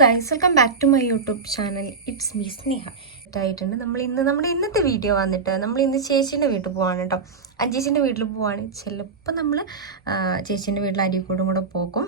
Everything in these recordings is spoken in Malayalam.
Guys, welcome back to my YouTube channel. It's me Sneha. ആയിട്ടുണ്ട് നമ്മുടെ ഇന്നത്തെ വീഡിയോ വന്നിട്ട് നമ്മൾ ഇന്ന് ചേച്ചീൻ്റെ വീട്ടിൽ പോവാണ് കേട്ടോ. അഞ്ചേച്ചീൻ്റെ വീട്ടിൽ പോവാണ്. ചിലപ്പോൾ നമ്മൾ ചേച്ചീൻ്റെ വീട്ടിൽ അരിക്കൂടും കൂടെ പോകും.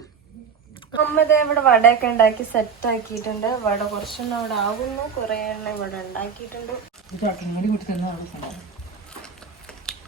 നമ്മത് ഇവിടെ വടയൊക്കെ ഉണ്ടാക്കി സെറ്റ് ആക്കിയിട്ടുണ്ട്. വട കുറച്ചൊന്നും അവിടെ ആകുന്നു, കുറേ എണ്ണ ഇവിടെ ഉണ്ടാക്കിയിട്ടുണ്ട്.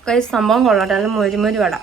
ഗൈസ്, സംഭവം കൊള്ളട്ടെ. നല്ല മൊരിമൊരി വട.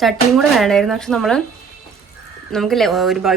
ചട്നിയും കൂടെ വേണമായിരുന്നു. പക്ഷെ നമുക്ക്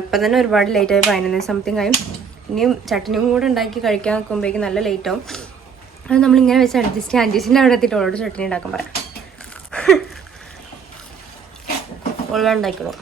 ഇപ്പം തന്നെ ഒരുപാട് ലേറ്റ് ആയി, 11 സംതിങ് ആയും. ഇനിയും ചട്നിയും കൂടെ ഉണ്ടാക്കി കഴിക്കാൻ നിൽക്കുമ്പോഴേക്കും നല്ല ലേറ്റ് ആവും. അത് നമ്മളിങ്ങനെ വെച്ച് അഡ്ജസ്റ്റ് ചെയ്യാം. അഞ്ചേച്ചിൻ്റെ അവിടെ എത്തിയിട്ട് ഓളോട് ചട്നി ഉണ്ടാക്കാൻ പറയാം. ഓള ഉണ്ടാക്കിക്കോളൂ.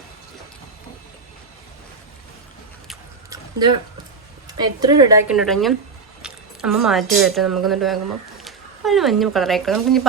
ഇത് എത്ര ഇടാക്കിണ്ട് കേട്ടോ. ഇനി അമ്മ മാറ്റി വരട്ടെ. നമുക്കൊന്നിട്ട് വാങ്ങുമ്പോൾ പല്ല് മഞ്ഞ കളറായിക്കണം. നമുക്ക് ഇനി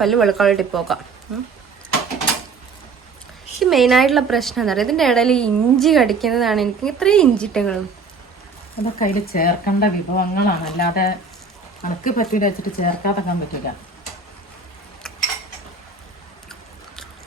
പല്ല് വെളുക്കാളായിട്ട് ഇട്ട് നോക്കാം. ഈ മെയിനായിട്ടുള്ള പ്രശ്നം എന്താ പറയുക, ഇതിൻ്റെ ഇടയിൽ ഇഞ്ചി കടിക്കുന്നതാണ്. എനിക്ക് ഇത്രയും ഇഞ്ചിട്ടങ്ങളും അതൊക്കെ അതിൽ ചേർക്കേണ്ട വിഭവങ്ങളാണ്, അല്ലാതെ അണക്ക് പറ്റില്ല വെച്ചിട്ട് ചേർക്കാതാക്കാൻ പറ്റില്ല.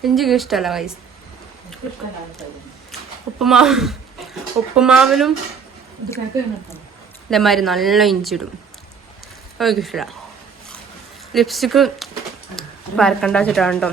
ഇഞ്ചിക്ക് ഇഷ്ടമല്ല വയസ്സ്. ഉപ്പുമാവിലും ഇതേമാതിരി നല്ല ഇഞ്ചി ഇടും. എനിക്കിഷ്ടമാണ്. ലിപ്സ്റ്റിക്ക് വരക്കണ്ട വെച്ചിട്ടാണ് കേട്ടോ.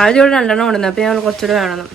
ആദ്യം ഇവിടെ 2 കൊണ്ടുവന്നത്. അപ്പം ഞങ്ങൾ കുറച്ചുകൂടെ വേണം.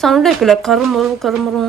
സൗണ്ട് കേൾക്കില്ല. കറുമുറു.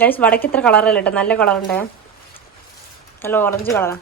ഗൈസ്, വടക്ക് ഇത്ര കളറല്ല കേട്ടോ. നല്ല കളറുണ്ട്. നല്ല ഓറഞ്ച് കളറാണ്.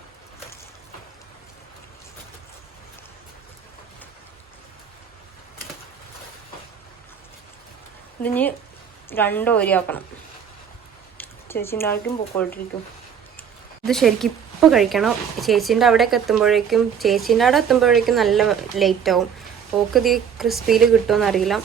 ഇതിന് 2 ഓരി ആക്കണം. ചേച്ചീൻ്റെ ആൾക്കും പൊക്കോട്ടിരിക്കും. ഇത് ശരിക്കും ഇപ്പോൾ കഴിക്കണം. ചേച്ചീൻ്റെ അവിടേക്ക് എത്തുമ്പോഴേക്കും നല്ല ലേറ്റ് ആവും. ഓക്ക് ഇത് ക്രിസ്പിയിൽ കിട്ടുമെന്ന് അറിയില്ല.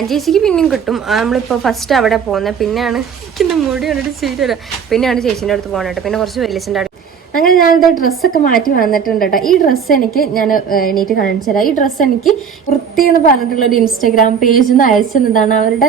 അഞ്ചേച്ചിക്ക് പിന്നെയും കിട്ടും. നമ്മളിപ്പോൾ ഫസ്റ്റ് അവിടെ പോകുന്നത്. പിന്നെയാണ് എൻ്റെ മുടി കണ്ടിട്ട് ചെയ്തില്ല. പിന്നെയാണ് ചേച്ചീൻ്റെ അടുത്ത് പോകണേട്ടോ. പിന്നെ കുറച്ച് വലിയച്ഛൻ്റെ അടുത്ത്. അങ്ങനെ ഞാനിത് ഡ്രസ്സൊക്കെ മാറ്റി വന്നിട്ടുണ്ട് കേട്ടോ. ഈ ഡ്രസ്സ് എനിക്ക് ഞാൻ എണീറ്റ് കാണിച്ചു തരാം. ഈ ഡ്രസ്സ് എനിക്ക് വൃത്തി എന്ന് പറഞ്ഞിട്ടുള്ളൊരു ഇൻസ്റ്റാഗ്രാം പേജിൽ നിന്ന് അയച്ചതാണ്. അവരുടെ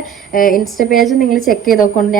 ഇൻസ്റ്റ പേജ് നിങ്ങൾ ചെക്ക് ചെയ്ത് നോക്കൊണ്ട്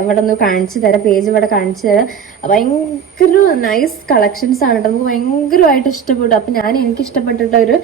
ഇവിടെ ഒന്ന് കാണിച്ചു തരാം. പേജ് ഇവിടെ കാണിച്ചു തരാം. ഭയങ്കര നൈസ് കളക്ഷൻസ് ആണ് കേട്ടോ. നമുക്ക് ഭയങ്കരമായിട്ട് ഇഷ്ടപ്പെട്ടു. അപ്പം എനിക്ക് ഇഷ്ടപ്പെട്ടിട്ട ഒരു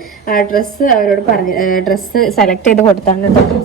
ഡ്രസ്സ് അവരോട് ഡ്രസ്സ് സെലക്ട് ചെയ്ത് കൊടുത്താണ് കേട്ടോ.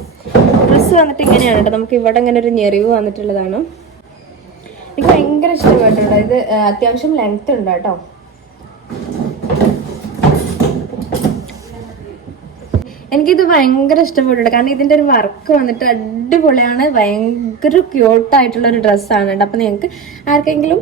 ഡ്രസ്സ് വന്നിട്ട് ഇങ്ങനെയാണ് കേട്ടോ. നമുക്ക് ഇവിടെ ഇങ്ങനെ ഒരു ഞെറിവ് വന്നിട്ടുള്ളതാണ്. എനിക്ക് ഭയങ്കര ഇഷ്ടപ്പെട്ടോ. ഇത് അത്യാവശ്യം ലെങ്ത് ഉണ്ട് കേട്ടോ. എനിക്കിത് ഭയങ്കര ഇഷ്ടപ്പെട്ടു. കാരണം ഇതിൻ്റെ ഒരു വർക്ക് വന്നിട്ട് അടിപൊളിയാണ്. ഭയങ്കര ക്യൂട്ടായിട്ടുള്ള ഒരു ഡ്രസ്സാണ് കേട്ടോ. അപ്പം നിങ്ങൾക്ക് ആർക്കെങ്കിലും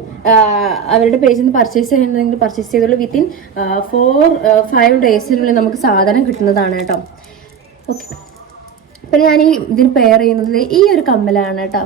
അവരുടെ പേജിൽ നിന്ന് പർച്ചേസ് ചെയ്യണമെങ്കിൽ പർച്ചേസ് ചെയ്തോളൂ. വിത്തിൻ 4-5 ഡേയ്സിനുള്ളിൽ നമുക്ക് സാധനം കിട്ടുന്നതാണ് കേട്ടോ. ഓക്കെ, അപ്പം ഞാൻ ഇതിന് പെയർ ചെയ്യുന്നത് ഈ ഒരു കമ്മലാണ് കേട്ടോ.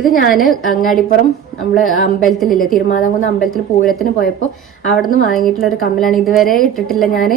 ഇത് ഞാൻ അങ്ങാടിപ്പുറം നമ്മൾ അമ്പലത്തിലില്ലേ, തിരുമാതാംകുന്ന് അമ്പലത്തിൽ പൂരത്തിന് പോയപ്പോൾ അവിടെ നിന്ന് വാങ്ങിയിട്ടുള്ളൊരു കമ്മലാണ്. ഇതുവരെ ഇട്ടിട്ടില്ല. ഞാൻ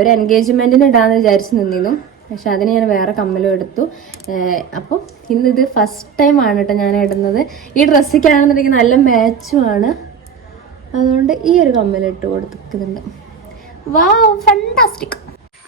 ഒരു എൻഗേജ്മെൻറ്റിന് ഇടാമെന്ന് വിചാരിച്ച് നിന്നിരുന്നു. പക്ഷെ അതിന് ഞാൻ വേറെ കമ്മലും എടുത്തു. അപ്പോൾ ഇന്നിത് ഫസ്റ്റ് ടൈം ആണ് കേട്ടോ ഞാൻ ഇടുന്നത്. ഈ ഡ്രസ്സിക്കാണെന്നുണ്ടെങ്കിൽ നല്ല മാച്ചുമാണ്. അതുകൊണ്ട് ഈ ഒരു കമ്മലിട്ട് കൊടുത്തിട്ടുണ്ട്. വാവ്, ഫാന്റാസ്റ്റിക്.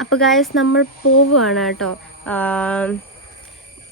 അപ്പോൾ ഗായ്സ്, നമ്മൾ പോവുകയാണ് കേട്ടോ.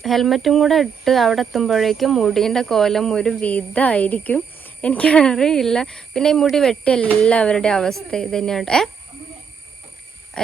ഹെൽമെറ്റും കൂടെ ഇട്ട് അവിടെ എത്തുമ്പോഴേക്കും മുടീൻ്റെ കോലം ഒരു വിധമായിരിക്കും. എനിക്കറിയില്ല. പിന്നെ ഈ മുടി വെട്ടി എല്ലാവരുടെയും അവസ്ഥ തന്നെയാണ്.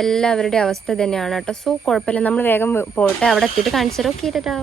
എല്ലാവരുടെയും അവസ്ഥ തന്നെയാണ് കേട്ടോ. സോ കുഴപ്പമില്ല, നമ്മൾ വേഗം പോട്ടെ. അവിടെ എത്തിയിട്ട് കാണിച്ചു തരാം. ഓക്കെ ടാ.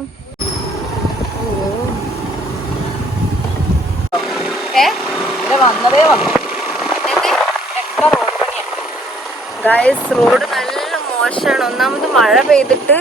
ഗായ്സ്, റോഡ് നല്ല മോശമാണ്. ഒന്നാമത് മഴ പെയ്തിട്ട്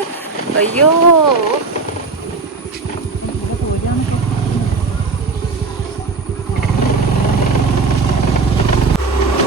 അയ്യോ.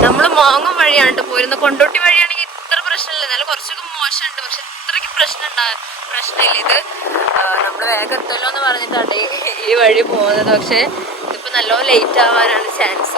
നമ്മള് മോങ്ങം വഴിയാണ് കേട്ടോ പോരുന്നത്. കൊണ്ടോട്ടി വഴിയാണെങ്കിൽ ഇത്ര പ്രശ്നമില്ല. എന്നാലും കുറച്ചൊക്കെ മോശമുണ്ട്. പക്ഷെ ഇത്രയ്ക്ക് പ്രശ്നമില്ല. ഇത് നമ്മൾ വേഗം എത്തല്ലോ എന്ന് പറഞ്ഞിട്ടാണ് ഈ വഴി പോകുന്നത്. പക്ഷെ ഇതിപ്പോൾ നല്ലോണം ലേറ്റ് ആവാനാണ് ചാൻസ്.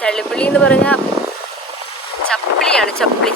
ചള്ളിപ്പള്ളി എന്ന് പറഞ്ഞാൽ ചപ്പിളിയാണ്. ചപ്പിളി.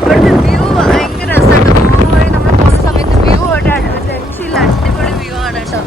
ഇവിടുത്തെ വ്യൂ ഭയങ്കര രസമാണ്. വഴി നമ്മൾ പോകുന്ന സമയത്ത് വ്യൂ രക്ഷയില്ല. അടിപൊളി വ്യൂ ആണ് കേട്ടോ.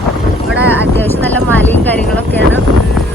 ഇവിടെ അത്യാവശ്യം നല്ല മലയും കാര്യങ്ങളൊക്കെയാണ്.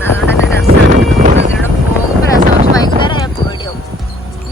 അതുകൊണ്ട് തന്നെ രസമാണ്. അതിലൂടെ പോകുമ്പോൾ രസം. പക്ഷെ വൈകുന്നേരം ആയാൽ പേടിയാവും.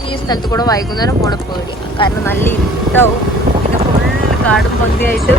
ഈ സ്ഥലത്ത് കൂടെ വൈകുന്നേരം പോണ പേടി, കാരണം നല്ല ഇരുട്ടാവും, പിന്നെ ഫുൾ കാടും പന്തിയായിട്ട്.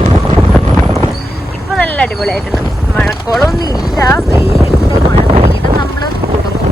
ഇപ്പൊ നല്ല അടിപൊളിയായിട്ടുണ്ട്. മഴക്കോളമൊന്നും ഇല്ല, വെയിലിട്ട് മഴ പെയ്ത് നമ്മള് തുടങ്ങും.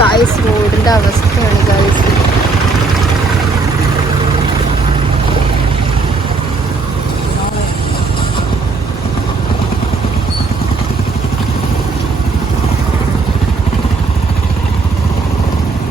ഗായ്സ്, റോഡിന്റെ അവസ്ഥയാണ് ഗായ്സ്.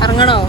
ഇറങ്ങണോ?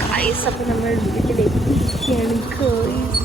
ഗായ്സ്, അപ്പൊ നമ്മൾ വീട്ടിലെത്തിയിരിക്കുകയാണ് ഗായ്സ്.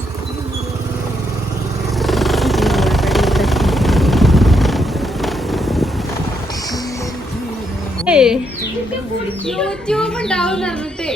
യൂട്യൂബ് ഉണ്ടാവും പറഞ്ഞിട്ടേ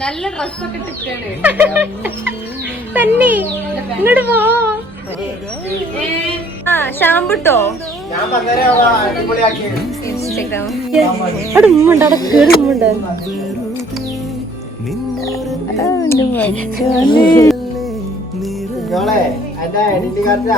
നല്ല ഡ്രസ്സൊക്കെ ഇട്ടിട്ടാണ് തന്നെ. ഇങ്ങോട്ട് പോ. ആ ഷാമ്പുട്ടോ ഇൻസ്റ്റഗ്രാം. അവിടെ ഉമ്മുണ്ട്, അവിടെ കേറി ഉമ്മുണ്ട്.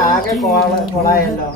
ആകെ കൊളായല്ലോ.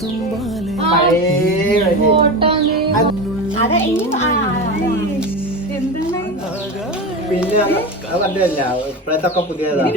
പിന്നെ അത് കണ്ടല്ല, ഇപ്പോഴത്തൊക്കെ പുതിയതാണ്.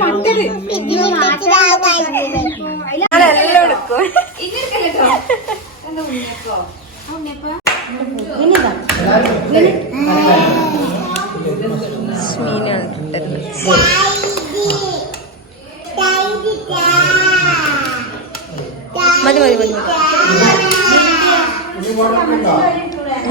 മതി മതി മതി.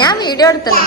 ഞാൻ വീഡിയോ എടുത്തല്ലോ.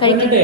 കഴിക്കട്ടെ.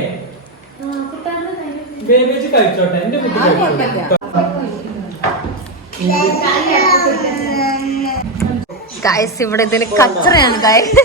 ഗായ്സ്, ഇവിടെ ഇതിന് കച്ചറയാണ് ഗായ്സ്.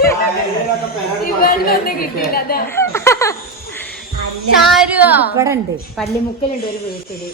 പള്ളിമുക്കലുണ്ട് ഒരു വീട്ടില്.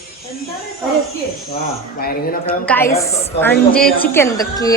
ഗായ്സ്, അഞ്ചേച്ചിക്ക് എന്തൊക്കെ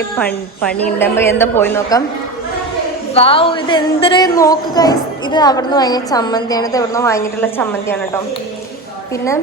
പണി ഉണ്ടാകുമ്പോ എന്താ പോയി നോക്കാം. വാവ്, ഇത് എന്തൊരു നോക്ക് ഗായ്സ്. ഇത് അവിടുന്ന് വാങ്ങിയ ചമ്മന്തിയാണ്. ഇത് എവിടുന്ന് വാങ്ങിയിട്ടുള്ള ചമ്മന്തിയാണ് കേട്ടോ. പിന്നെ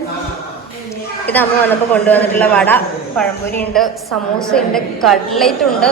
ഇത് അമ്മ വന്നപ്പോൾ കൊണ്ടുവന്നിട്ടുള്ള വട, പഴംപൊരി ഉണ്ട്, സമൂസ ഉണ്ട്, കട്ട്ലേറ്റ് ഉണ്ട്.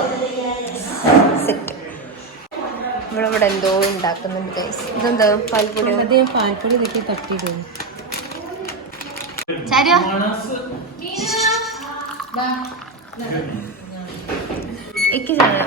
സെറ്റ്. ഇവിടെ എന്തോ ഉണ്ടാക്കുന്നുണ്ട് ഗൈസ്. ഇതെന്താ? പാൽപ്പൊടി. പാൽപ്പൊടി കിട്ടി തട്ടിയിടും. ചാരിയോ എനിക്ക് ചായ.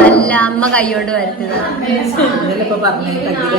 നല്ല അമ്മ കൈയോട് വരുന്നതാണ്.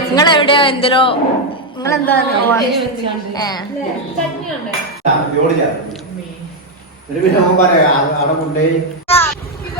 നിങ്ങളെവിടെയോ എന്തോ നിങ്ങളെന്താ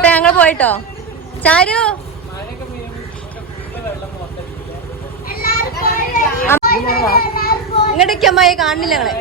ഞങ്ങൾ പോയിട്ടോ. ചാരു ഇങ്ങോട്ടേക്ക് അമ്മായി കാണില്ല ഞങ്ങളെ.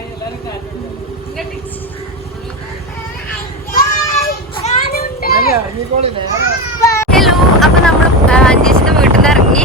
ഹലോ, അപ്പൊ നമ്മൾ അഞ്ചേച്ചിന്റെ വീട്ടിൽ നിന്ന് ഇറങ്ങി.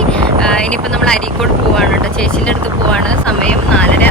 ഇനിയിപ്പോ നമ്മൾ അരീക്കോട് പോവാണ് കേട്ടോ. ചേച്ചിന്റെ അടുത്ത് പോവാണ്. സമയം 4:30.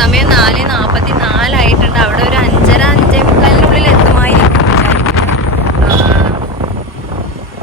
സമയം 4:44 ആയിട്ടുണ്ട്. അവിടെ ഒരു 5:30-5:45 എത്തുമായിരിക്കും.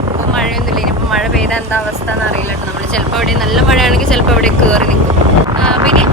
ഇപ്പോൾ മഴയൊന്നുമില്ല. ഇനിയിപ്പോൾ മഴ പെയ്താൽ എന്താ അവസ്ഥ എന്ന് അറിയില്ല കേട്ടോ. നമ്മൾ ചിലപ്പോൾ എവിടെ നല്ല മഴയാണെങ്കിൽ ചിലപ്പോൾ എവിടെ കയറി നിൽക്കും. പിന്നെ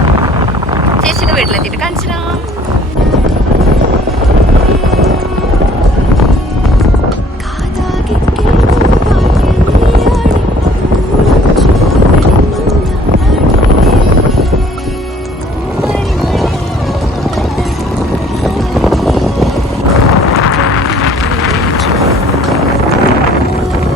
ചേച്ചിയുടെ വീട്ടിലെത്തിയിട്ട് കാണിച്ചിടാം.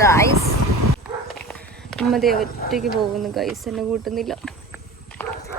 ഗായ്സ്, അമ്മതേ ഒറ്റയ്ക്ക് പോകുന്നു ഗായ്സ്. എന്നെ കൂട്ടുന്നില്ല.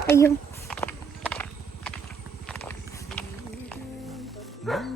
അയ്യോ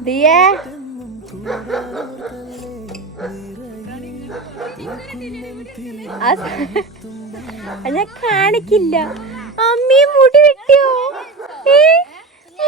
ദിയേ, ഞാൻ കാണിക്കില്ല. അമ്മയെ മുടി വെട്ടിയോ?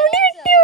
മുടി വെട്ടിയോ?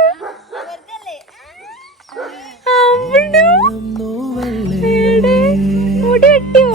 മുടി വെട്ടിയോ?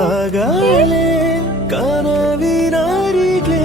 കനവിനരികെ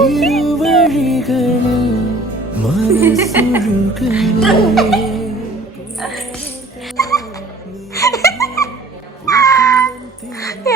ഇരുവഴികളിൽ മനസ്സൊഴുകണേ.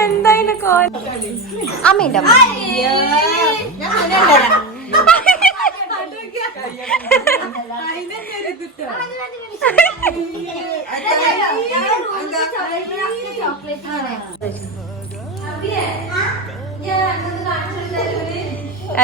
എന്തായാലും അമ്മയുണ്ട്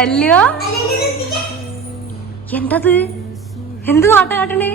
അല്ലയോ എന്തത് എന്ത് നാട്ട കാട്ടണേ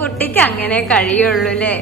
കുട്ടിക്ക് അങ്ങനെ കഴിയുള്ളൂ അല്ലേ?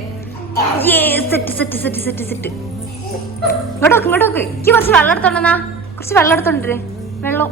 Set set set set set ഇങ്ങോട്ടോക്ക് എനിക്ക് കുറച്ച് വെള്ളം എടുത്തോണ്ടെന്നാ. കുറച്ച് വെള്ളം എടുത്തോണ്ടേ. വെള്ളം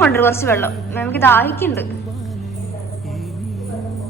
കൊണ്ടുവരും. കുറച്ച് വെള്ളം നമുക്ക് ദാഹിക്കുന്നുണ്ട്.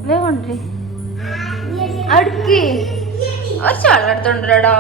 വേഗം കൊണ്ടുവരേ. അടുക്കി കുറച്ച് വെള്ളം എടുത്തോണ്ടോ.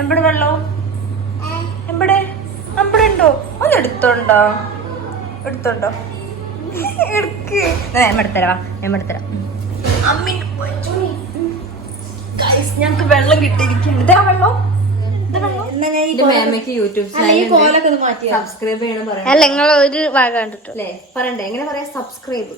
എവിടെ വെള്ളം? എവിടെ ഉണ്ടോ? ഒന്ന് എടുത്തോണ്ടോ? എടുത്തോണ്ടോ? എടുക്ക്. എടുത്തരാം. ഞങ്ങക്ക് വെള്ളം കിട്ടിയിരിക്കുന്നു. ഇതാ വെള്ളം. യൂട്യൂബ് സബ്സ്ക്രൈബ് ചെയ്യണം പറയാം. അല്ല നിങ്ങൾ ഒരു ഭാഗം കണ്ടിട്ടു അല്ലേ? പറയണ്ടേ? എങ്ങനെ പറയാ? സബ്സ്ക്രൈബ്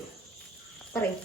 പറയും.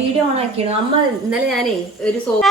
വീഡിയോ ഓൺ ആക്കിയണോ അമ്മ? ഇന്നലെ ഞാനേ ഒരു സോപ്പ്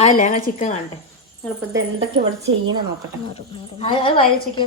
അതല്ലേ ഞങ്ങൾ ചിക്കൻ കാണട്ടെ. നിങ്ങളിപ്പോ ഇത് എന്തൊക്കെ ഇവിടെ ചെയ്യണ നോക്കട്ടെ. അത് വരച്ചൊക്കെ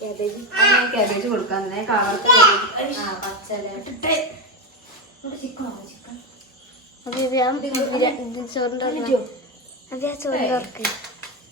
ക്യാബേജ് കൊടുക്കാൻ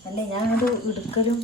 അല്ലേ ഞാനത് എടുക്കലും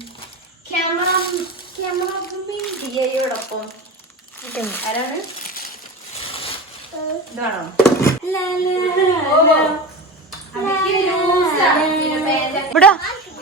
ക്യാമറയോടൊപ്പം ആരാണ്? ഇതാണോ? ഇവിടെ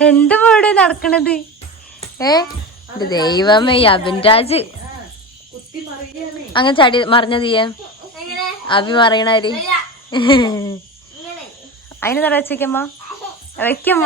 എന്ത് പോടെ നടക്കണത്? ദൈവമേ, അബിൻരാജ് അങ്ങനെ ചടി മറിഞ്ഞത് ചെയ്യാൻ അബി മറിയണാര് അതിന് തട വെച്ചേക്കമ്മ വെക്കമ്മ.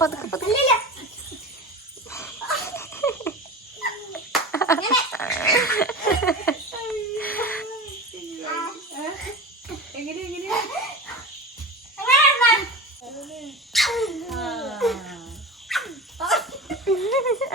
പതുക്കെ പതുക്കെ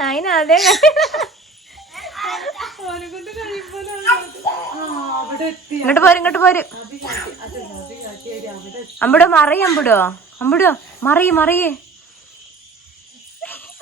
അതിനതേ ഇങ്ങോട്ട് പോര്. അമ്പടോ മറിയ അമ്പടോ മറിയേ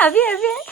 അബിയ മതിയാണ്.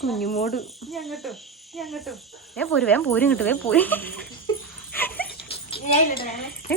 കുഞ്ഞുമോട് വേഗം പോരും കിട്ടും. വേഗം പോയി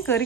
കേറി.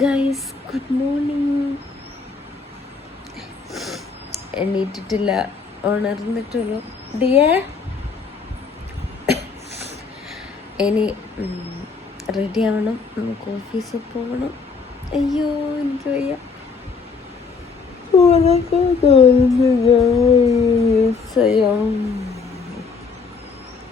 Guys good morning. എണീറ്റിട്ടില്ല, ഉണർന്നിട്ടുള്ളൂ. ഡിയേ ഇനി റെഡി ആവണം, നമുക്ക് ഓഫീസിൽ പോകണം. അയ്യോ എനിക്ക് വയ്യ.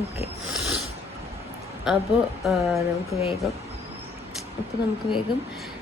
ഓക്കെ, അപ്പോൾ നമുക്ക് വേഗം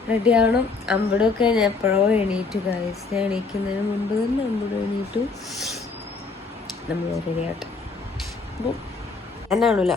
റെഡി ആവണം. അമ്പടമൊക്കെ ഞാൻ എപ്പോഴോ എണീറ്റു ഗൈസ്. ഞാൻ എണീക്കുന്നതിന് മുമ്പ് തന്നെ അമ്പടം എണീറ്റു. നമ്മൾ റെഡി ആട്ടെ. അപ്പോൾ എന്നാണല്ലോ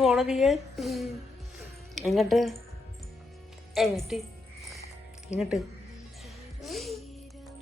പോണത് എങ്ങോട്ട്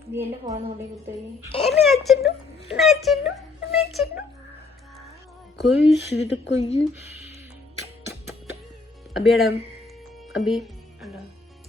നീ എന്നെ ഫോൺ കൊണ്ടേ കുത്തേ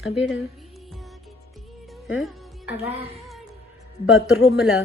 അബിയുടെ ബാത്റൂമിലാ?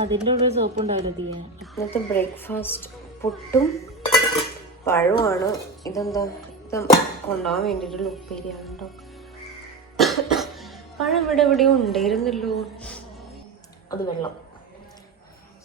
അതിൻ്റെ ഉള്ളിൽ സോപ്പ് ഉണ്ടാവില്ല തീയ. ഇന്നത്തെ ബ്രേക്ക്ഫാസ്റ്റ് പുട്ടും പഴമാണ്. ഇതെന്താ, ഇത് കൊണ്ടുപോകാൻ വേണ്ടിയിട്ടുള്ള ഉപ്പേരിയാണ് കേട്ടോ. പഴം ഇവിടെ എവിടെയോ ഉണ്ടായിരുന്നല്ലോ. അത് വെള്ളം.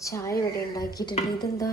ചായ ഇവിടെ ഉണ്ടാക്കിയിട്ടുണ്ട്. ഇതെന്താ?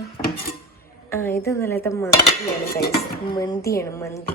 ഇത് നല്ലത്തെ മന്തിയാണ് ഗൈസ്. മന്തിയാണ്, മന്തി.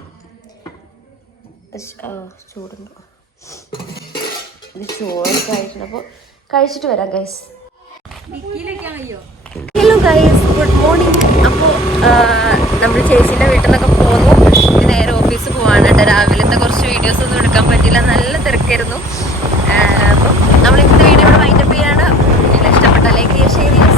ചൂടുണ്ടോ? ഇത് ചോറൊക്കെ ആയിട്ടുണ്ട്. അപ്പോൾ കഴിച്ചിട്ട് വരാം guys. Hello guys, good morning. അപ്പോൾ നമ്മൾ ചേച്ചീൻ്റെ വീട്ടിൽ